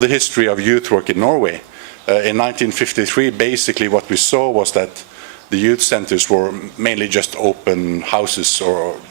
The history of youth work in Norway. In 1953, basically what we saw was that the youth centers were mainly just open houses,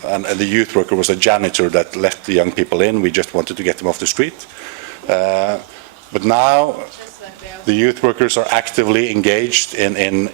and the youth worker was a janitor that let the young people in. We just wanted to get them off the street. But now the youth workers are actively engaged in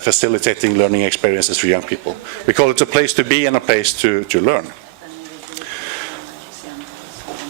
facilitating learning experiences for young people. We call it a place to be and a place to learn.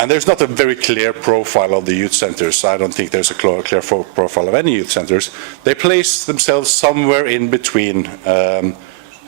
And there's not a very clear profile of the youth centers. I don't think there's a clear profile of any youth centers. They place themselves somewhere in between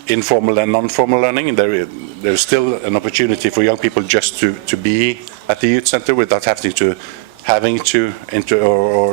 informal and non-formal learning. And there's still an opportunity for young people just to be at the youth center without having to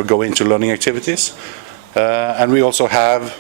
go into learning activities. And we also have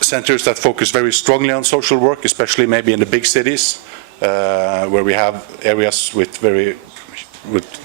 centers that focus very strongly on social work, especially maybe in the big cities. Where we have areas with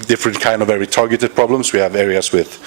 different kind of very targeted problems. We have areas with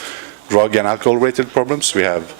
drug and alcohol-related problems. We have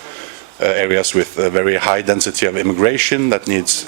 areas with a very high density of immigration that needs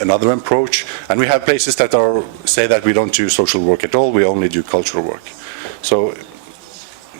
another approach. And we have places that say that we don't do social work at all, we only do cultural work. So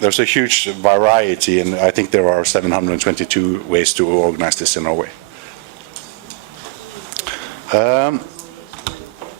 there's a huge variety, and I think there are 722 ways to organize this in Norway.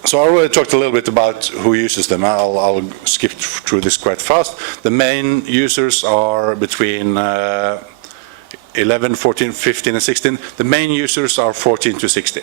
So I already talked a little bit about who uses them. I'll skip through this quite fast. The main users are between 11, 14, 15 and 16. The main users are 14 to 16.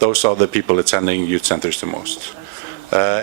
Those are the people attending youth centers the most.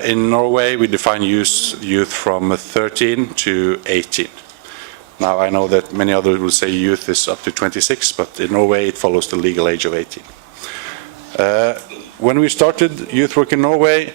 In Norway, we define youth from 13 to 18. Now, I know that many others will say youth is up to 26, but in Norway, it follows the legal age of 18. When we started youth work in Norway,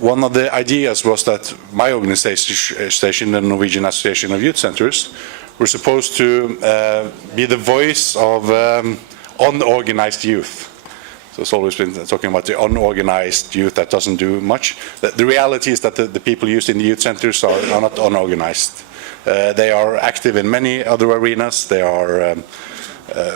one of the ideas was that my organization, the Norwegian Association of Youth Centers, were supposed to be the voice of unorganized youth. So it's always been talking about the unorganized youth that doesn't do much. The reality is that the people used in the youth centers are not unorganized. They are active in many other arenas. They are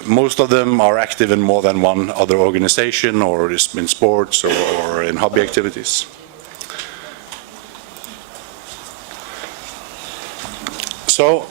most of them are active in more than one other organization, or in sports, or in hobby activities. So,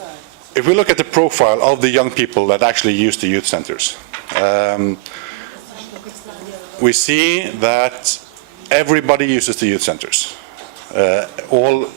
if we look at the profile of the young people that actually use the youth centers, we see that everybody uses the youth centers. All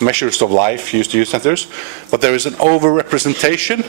measures of life use the youth centers, but there is an overrepresentation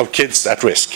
of kids at risk,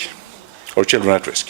or children at risk.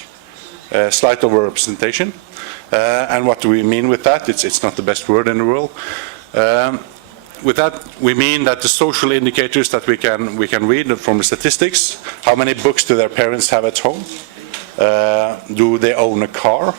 Slight overrepresentation. And what do we mean with that? It's not the best word in the world. With that, we mean that the social indicators that we can read from the statistics, how many books do their parents have at home? Do they own a car?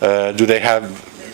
Do they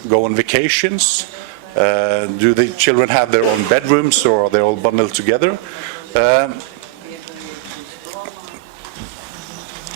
go on vacations? Do the children have their own bedrooms, or are they all bundled together?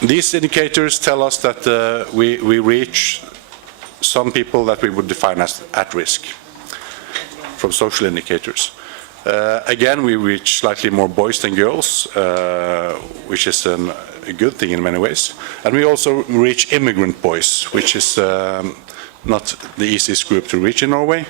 These indicators tell us that we reach some people that we would define as at risk from social indicators. Again, we reach slightly more boys than girls, which is a good thing in many ways. And we also reach immigrant boys, which is not the easiest group to reach in Norway.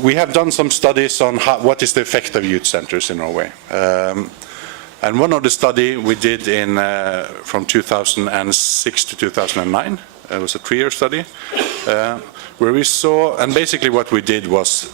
We have done some studies on what is the effect of youth centers in Norway. And one of the study we did from 2006 to 2009, it was a 3-year study, where we saw, and basically what we did was,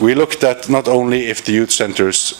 we looked at not only if the youth centers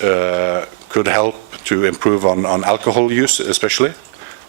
could help to improve on alcohol use, especially,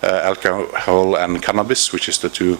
alcohol and cannabis, which is the two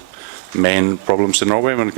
main problems in Norway.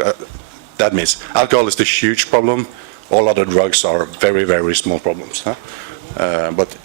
That means alcohol is the huge problem, all other drugs are very, very small problems. But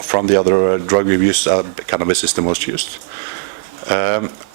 from the other drug we've used, cannabis is the most used.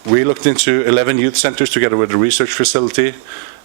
We looked into 11 youth centers together with a research facility,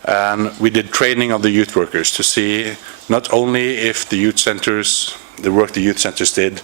and we did training of the youth workers to see not only if the youth centers, the work the youth centers did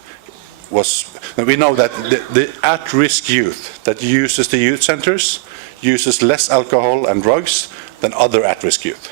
was, we know that the at-risk youth that uses the youth centers uses less alcohol and drugs than other at-risk youth.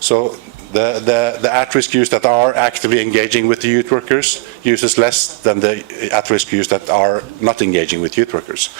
So the at-risk youth that are actively engaging with the youth workers uses less than the at-risk youth that are not engaging with youth workers.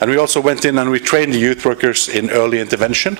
And we also went in and we trained the youth workers in early intervention,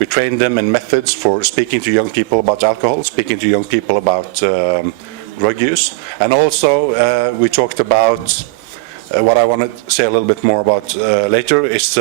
We train them in methods for speaking to young people about alcohol, speaking to young people about drug use. And also we talked about what I want to say a little bit more about later is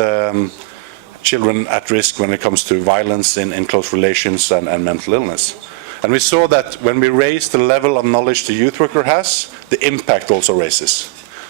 children at risk when it comes to violence in close relations and mental illness. And we saw that when we raise the level of knowledge the youth worker has, the impact also raises.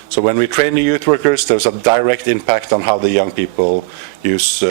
So when we train the youth workers, there's a direct impact on how the young people use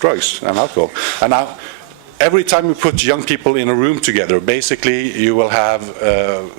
drugs and alcohol. And now, every time you put young people in a room together, basically you will have a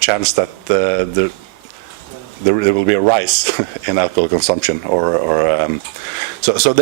chance that there will be a rise in alcohol consumption, so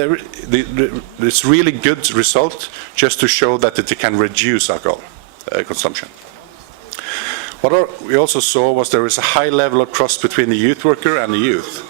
it's really good result just to show that it can reduce alcohol consumption. What we also saw was there is a high level of trust between the youth worker and the youth.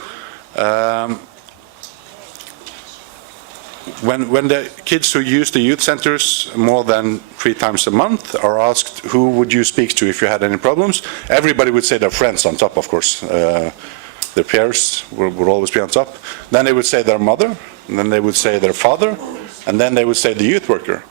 When the kids who use the youth centers more than 3 times a month are asked who would you speak to if you had any problems, everybody would say their friends on top, of course. Their peers would always be on top. Then they would say their mother, and then they would say their father, and then they would say the youth worker.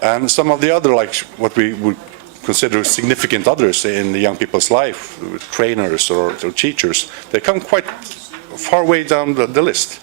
And some of the other, like what we would consider significant others in the young people's life, trainers or teachers, they come quite far way down the list.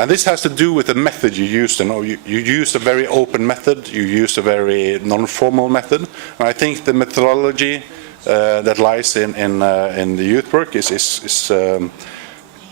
And this has to do with the method you used. You used a very open method, you used a very non-formal method. And I think the methodology that lies in the youth work is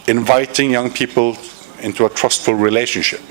inviting young people into a trustful relationship.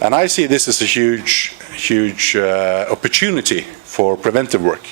And I see this as a huge opportunity for preventive work.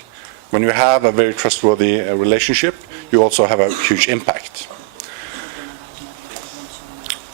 When you have a very trustworthy relationship, you also have a huge impact.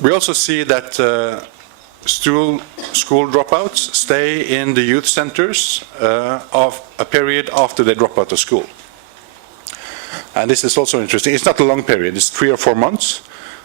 We also see that school dropouts stay in the youth centers of a period after they drop out of school. And this is also interesting. It's not a long period, it's 3 or 4 months.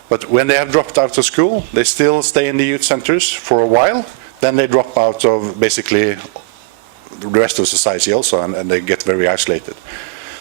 But when they have dropped out of school, they still stay in the youth centers for a while. Then they drop out of basically the rest of society also, and they get very isolated.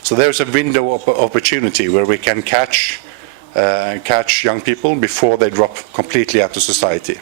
So there's a window of opportunity where we can catch young people before they drop completely out of society.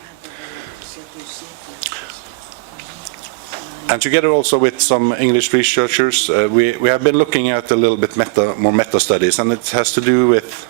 And together also with some English researchers, we have been looking at a little bit more meta studies, and it has to do with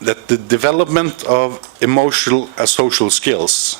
that the development of emotional and social skills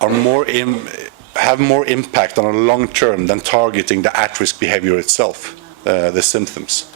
have more impact on a long term than targeting the at-risk behavior itself, the symptoms.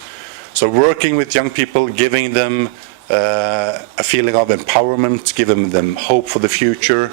So working with young people, giving them a feeling of empowerment, giving them hope for the future,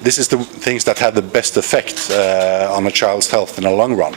this is the things that have the best effect on a child's health in the long run.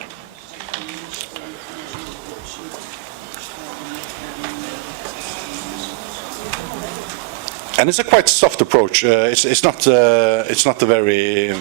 And it's a quite soft approach. It's not a very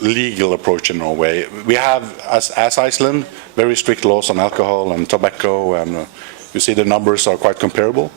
legal approach in Norway. We have, as Iceland, very strict laws on alcohol and tobacco, and you see the numbers are quite comparable.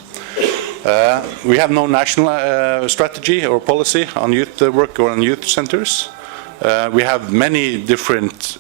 We have no national strategy or policy on youth work or on youth centers. We have many different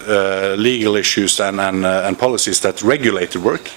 legal issues and policies that regulate the work,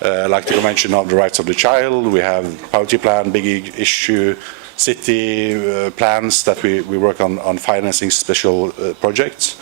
like the Convention on the Rights of the Child. We have poverty plan, big issue, city plans that we work on financing special projects.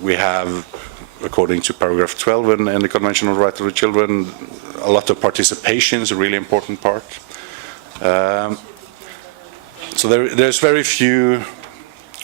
We have, according to paragraph 12 in the Convention on the Rights of the Children, a lot of participation is a really important part. So there's very few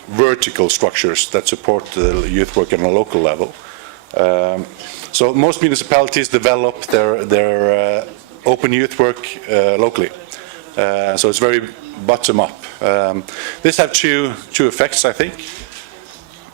vertical structures that support the youth work on a local level. So most municipalities develop their open youth work locally. So it's very bottom up. This has two effects, I think.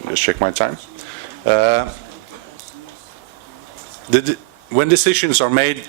Just check my time. When decisions are made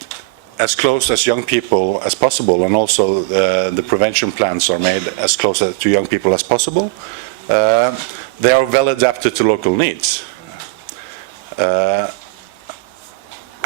as close as young people as possible, and also the prevention plans are made as close to young people as possible, they are well adapted to local needs.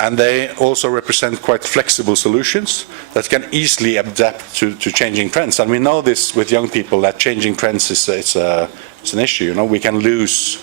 And they also represent quite flexible solutions that can easily adapt to changing trends. And we know this with young people, that changing trends is an issue. You know, we can lose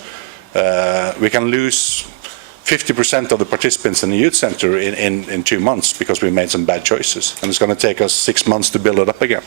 50% of the participants in the youth center in 2 months because we made some bad choices, and it's going to take us 6 months to build it up again.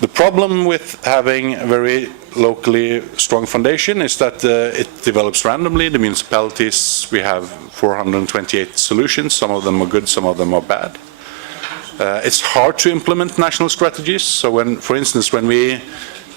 The problem with having a very locally strong foundation is that it develops randomly. The municipalities, we have 428 solutions. Some of them are good, some of them are bad. It's hard to implement national strategies. So when, for instance, when we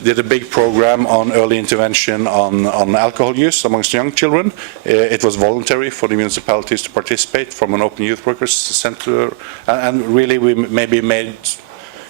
did a big program on early intervention on alcohol use amongst young children, it was voluntary for the municipalities to participate from an open youth workers center, and really we maybe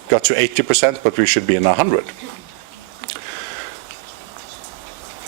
got to 80%, but we should be in 100.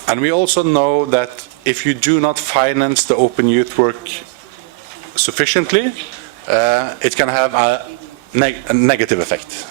And we also know that if you do not finance the open youth work sufficiently, it can have a negative effect.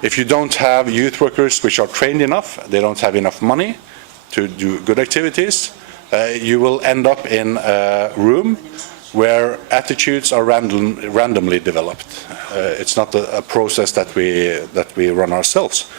If you don't have youth workers which are trained enough, they don't have enough money to do good activities, you will end up in a room where attitudes are randomly developed. It's not a process that we run ourselves.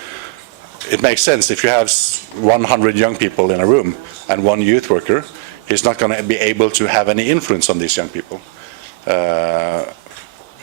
It makes sense if you have 100 young people in a room and one youth worker, he's not going to be able to have any influence on these young people.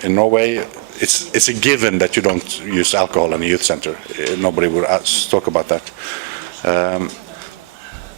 In Norway, it's a given that you don't use alcohol in a youth center. Nobody would talk about that.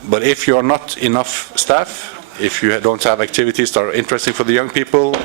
But if you are not enough staff, if you don't have activities that are interesting for the young people,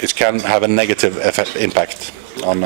it can have a negative impact on.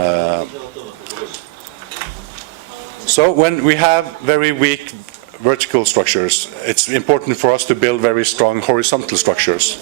So when we have very weak vertical structures, it's important for us to build very strong horizontal structures.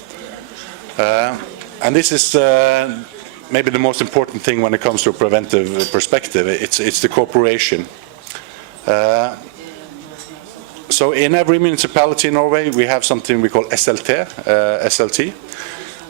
And this is maybe the most important thing when it comes to a preventive perspective. It's the cooperation. So in every municipality in Norway, we have something we call SLT,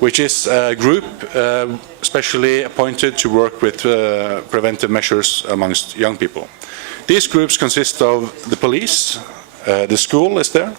which is a group specially appointed to work with preventive measures amongst young people. These groups consist of the police, the school is there,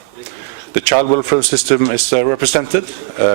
the child welfare system is represented,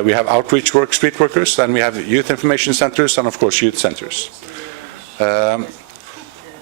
we have outreach work, street workers, and we have youth information centers and of course youth centers.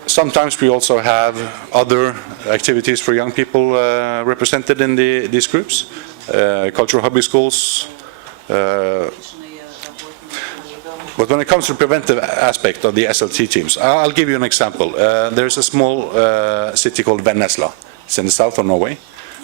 Sometimes we also have other activities for young people represented in these groups, cultural hobby schools. But when it comes to the preventive aspect of the SLT teams, I'll give you an example. There's a small city called Vennesla. It's in the south of Norway.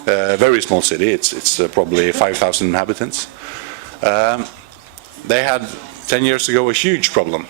Very small city. It's probably 5,000 inhabitants. They had 10 years ago a huge problem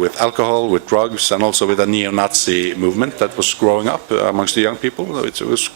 with alcohol, with drugs, and also with a neo-Nazi movement that was growing up amongst the young people. It was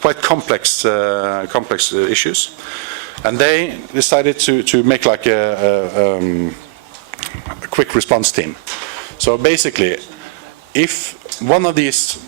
quite complex issues. And they decided to make like a quick response team. So basically, if one of these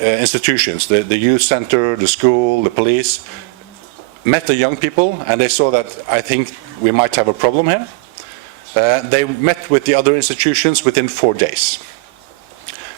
institutions, the youth center, the school, the police, met the young people and they saw that I think we might have a problem here, they met with the other institutions within 4 days.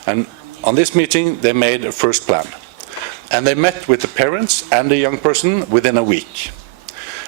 And on this meeting, they made a first plan. And they met with the parents and the young person within a week.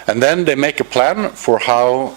And then they make a plan for how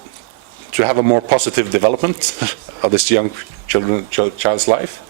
to have a more positive development of this young child's life.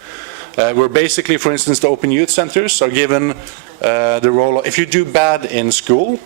Where basically, for instance, the open youth centers are given the role of, if you do bad in school,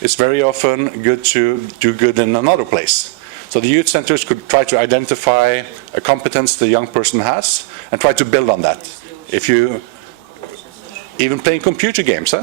it's very often good to do good in another place. So the youth centers could try to identify a competence the young person has and try to build on that. If you even playing computer games,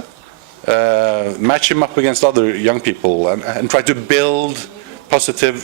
match him up against other young people and try to build positive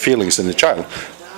feelings in the child.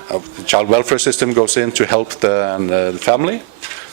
The child welfare system goes in to help the family.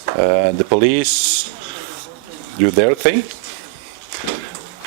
The police do their thing.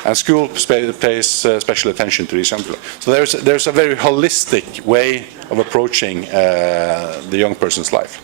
And school pays special attention to these young people. So there's a very holistic way of approaching the young person's life.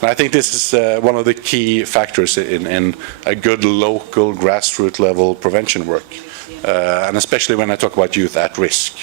And I think this is one of the key factors in a good local grassroots level prevention work, and especially when I talk about youth at risk.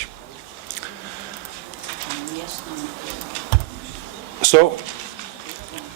So,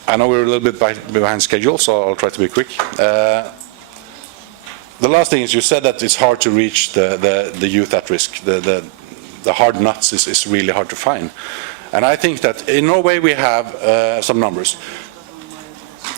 I know we're a little bit behind schedule, so I'll try to be quick. The last thing is, you said that it's hard to reach the youth at risk. The hard nuts is really hard to find. And I think that in Norway we have some numbers.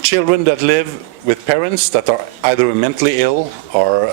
Children that live with parents that are either mentally ill or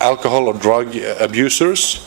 alcohol or drug abusers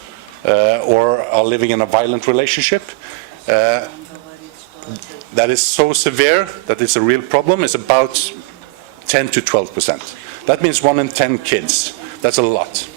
that is so severe that it's a real problem is about 10 to 12%. That means 1 in 10 kids. That's a lot.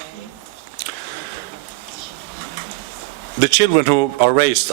The children who are raised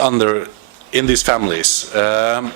in these families, about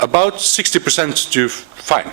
60% do fine,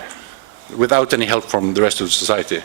without any help from the rest of the society.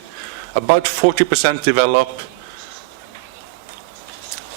About 40% develop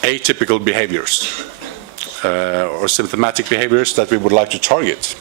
atypical behaviors or symptomatic behaviors that we would like to target.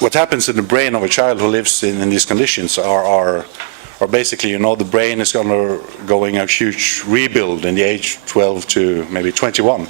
What happens in the brain of a child who lives in these conditions are basically, the brain is going a huge rebuild in the age 12 to maybe 21.